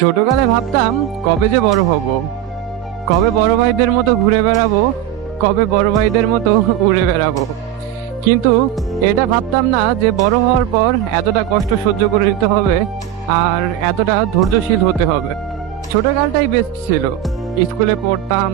ছোটকালে ভাবতাম কবে যে বড় হব, কবে বড় ভাইদের মতো ঘুরে বেড়াবো, কবে বড় ভাইদের মতো উড়ে বেড়াবো। কিন্তু এটা ভাবতাম না যে বড় হওয়ার পর এতটা কষ্ট সহ্য করে নিতে হবে আর এতটা ধৈর্যশীল হতে হবে। ছোটকালটাই বেস্ট ছিল। স্কুলে পড়তাম,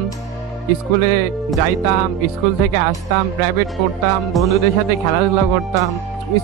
স্কুলে যাইতাম, স্কুল থেকে আসতাম, প্রাইভেট পড়তাম, বন্ধুদের সাথে খেলাধুলা করতাম।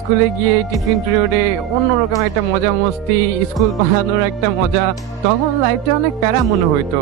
স্কুলে গিয়ে টিফিন পিরিয়ডে অন্যরকম একটা মজা মস্তি, স্কুল পালানোর একটা মজা। তখন লাইফটা অনেক প্যারা মনে হইতো।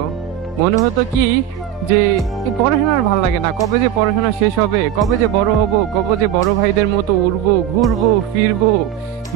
মনে হতো কি যে এই পড়াশোনার ভাল লাগে না, কবে যে পড়াশোনা শেষ হবে, কবে যে বড় হব, কবে যে বড় ভাইদের মতো উড়বো, ঘুরবো ফিরবো,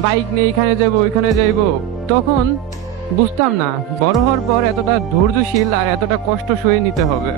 বাইক নিয়ে এখানে যাবো ওইখানে যাইবো। তখন বুঝতাম না বড় হওয়ার পর এতটা ধৈর্যশীল আর এতটা কষ্ট সয়ে নিতে হবে।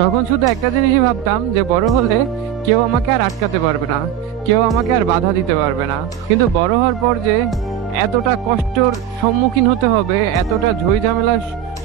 তখন শুধু একটা জিনিসই ভাবতাম যে বড় হলে কেউ আমাকে আর আটকাতে পারবে না, কেউ আমাকে আর বাধা দিতে পারবে না। কিন্তু বড় হওয়ার পর যে এতটা কষ্টর সম্মুখীন হতে হবে, এতটা ঝই ঝামেলার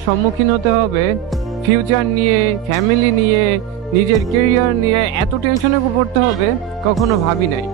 সম্মুখীন হতে হবে, ফিউচার নিয়ে, ফ্যামিলি নিয়ে, নিজের কেরিয়ার নিয়ে এত টেনশনে পড়তে হবে, কখনো ভাবি নাই।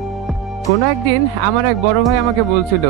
কোনো একদিন আমার এক বড় ভাই আমাকে বলছিল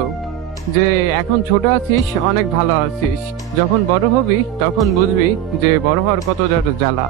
যে এখন ছোট আছিস, অনেক ভালো আছিস, যখন বড় হবি তখন বুঝবি যে বড় হওয়ার কতটা জ্বালা,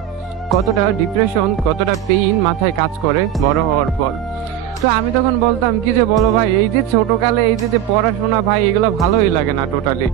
কতটা ডিপ্রেশন, কতটা পেইন মাথায় কাজ করে বড় হওয়ার পর। তো আমি তখন বলতাম কি যে বলো ভাই, এই যে ছোটকালে এই যে যে পড়াশোনা ভাই, এগুলো ভালোই লাগে না টোটালি,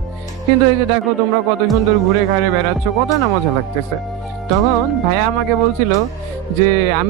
কিন্তু এই যে দেখো তোমরা কত সুন্দর ঘুরে ঘাড়ে বেড়াচ্ছ, কত না মজা লাগতেছে। তখন ভাইয়া আমাকে বলছিল যে আমি